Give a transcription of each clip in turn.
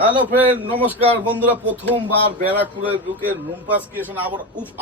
Hello friend, নমস্কার বন্ধুরা। প্রথমবার ব্যারাকপুরে ঢুকে রুম্পাস ক্রিয়েশন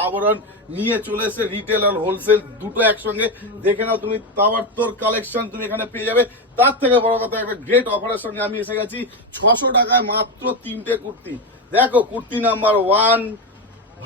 আবরণ নিয়ে চলে এসে রিটেল আর হোলসেল দুটো একসঙ্গে। দেখে নাও তুমি, তাওয়ার কালেকশন তুমি এখানে পেয়ে যাবে। তার থেকে বড় কথা, একটা গ্রেট অফারের সঙ্গে আমি এসে গেছি। 600 টাকায় মাত্র 3টে কুর্তি। দেখো, কুর্তি নাম্বার 1,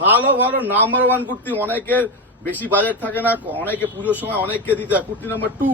ভালো ভালো নাম্বার 1 কুর্তি। অনেকের বেশি বাজেট থাকে না, অনেকে পুজোর সময় অনেককে দিতে হয়। কুর্তি নাম্বার 2,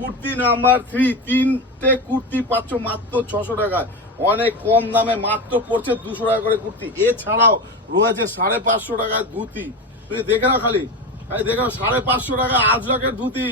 কুর্তি নাম্বার 3, 3টে কুর্তি পাচ্ছ মাত্র 600 টাকায়। অনেক কম দামে মাত্র পড়ছে 200 টাকা করে কুর্তি। এছাড়াও রয়েছে 550 টাকায় ধুতি। তুমি দেখে নাও, খালি দেখে নাও, 550 টাকা আজরাকের ধুতি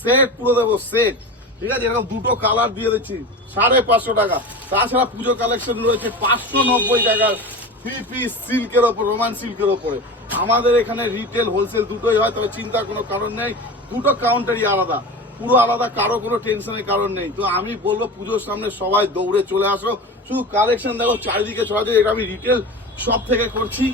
সেট পুরো দেবো, সেট। ঠিক আছে, এরকম দুটো কালার দিয়ে দিচ্ছি 550 টাকা। তাছাড়া পুজো কালেকশন রয়েছে 590 টাকার 3 পিস সিল্কের ওপর, রোমান সিল্কের ওপরে। আমাদের এখানে রিটেল হোলসেল দুটোই হয়, তবে চিন্তার কোনো কারণ নেই, দুটো কাউন্টারই আলাদা, পুরো আলাদা, কারো কোনো টেনশনের কারণ নেই। তো আমি বলবো পুজোর সামনে সবাই দৌড়ে চলে আসো। শুধু কালেকশন দেখো চারিদিকে ছড়াচ্ছে। এটা আমি রিটেল শপ থেকে করছি,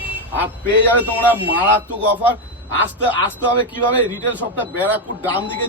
আর পেয়ে যাবে তোমরা মারাত্মক অফার। আসতে হবে কিভাবে? রিটেল শপটা ব্যারাকপুর ডান দিকে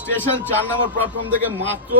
স্টেশন 4 নম্বর প্ল্যাটফর্ম থেকে মাত্র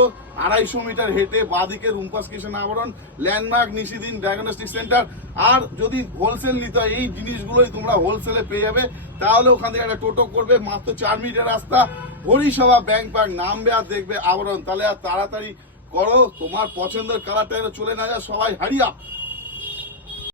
250 মিটার হেঁটে বাঁদিকে রুম্পাস ক্রিয়েশন আবরণ, ল্যান্ডমার্ক নিশিদিন ডায়াগনস্টিক সেন্টার। আর যদি হোলসেল নিতে হয়, এই জিনিসগুলোই তোমরা হোলসেলে পেয়ে যাবে। তাহলে ওখান থেকে একটা টোটো করবে, মাত্র 4 মিনিটের রাস্তা, হরিসভা ব্যাংক পার্ক নামবে আর দেখবে আবরণ। তাহলে আর তাড়াতাড়ি করো, তোমার পছন্দের কালারটা চলে না যায়, সবাই হারিয়া